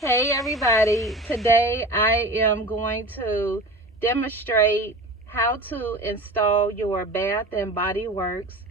Hey everybody, today I am going to demonstrate how to install your Bath and Body Works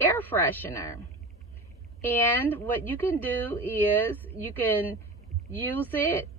air freshener. And what you can do is you can use it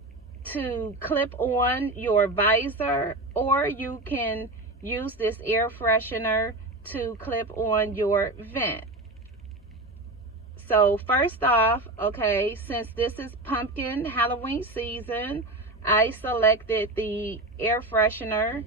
to clip on your visor, or you can use this air freshener to clip on your vent. So first off, okay, since this is pumpkin Halloween season, I selected the air freshener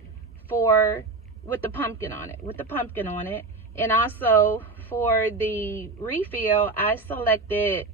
with the pumpkin on it. And also for the refill, I selected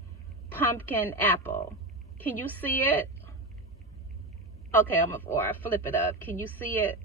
pumpkin apple. Can you see it? Okay, I flip it up. Can you see it?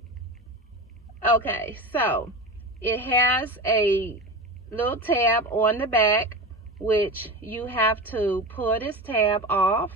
Okay, so it has a little tab on the back, which you have to pull this tab off.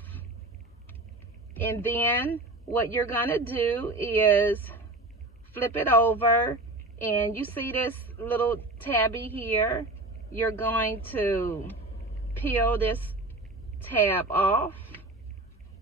And then what you're gonna do is flip it over, and you see this little tabby here. You're going to peel this tab off.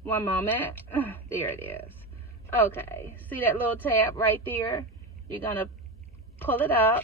One moment. There it is. Okay, see that little tab right there? You're gonna pull it up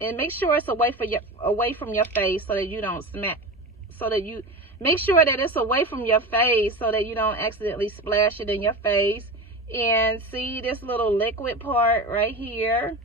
and make sure it's away from your face, so that you don't make sure that it's away from your face so that you don't accidentally splash it in your face. And see this little liquid part right here?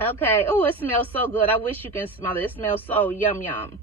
Okay. Oh, it smells so good. I wish you can smell it. It smells so yum.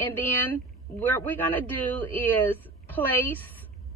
And then what we're gonna do is place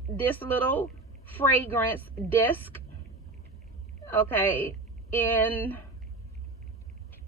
this little fragrance disc, okay, in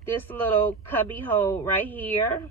this little cubby hole right here.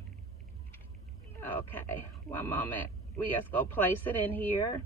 Okay, one moment. We just go place it in here.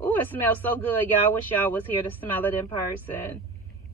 Oh, it smells so good, y'all. I wish y'all was here to smell it in person.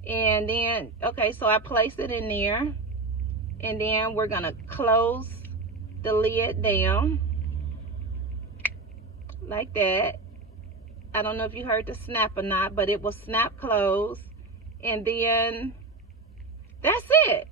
And then, okay, so I place it in there. And then we're gonna close the lid down like that. I don't know if you heard the snap or not, but it will snap closed. And then that's it.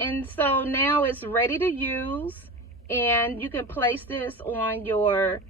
And so now it's ready to use, and you can place this on your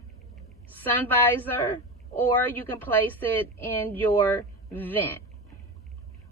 sun visor, or you can place it in your vent.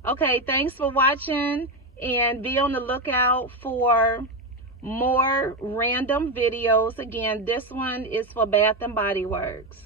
Okay, thanks for watching, and be on the lookout for more random videos. Again, this one is for Bath and Body Works.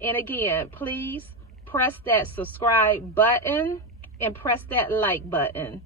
And again, please press that subscribe button and press that like button.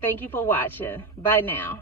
Thank you for watching. Bye now.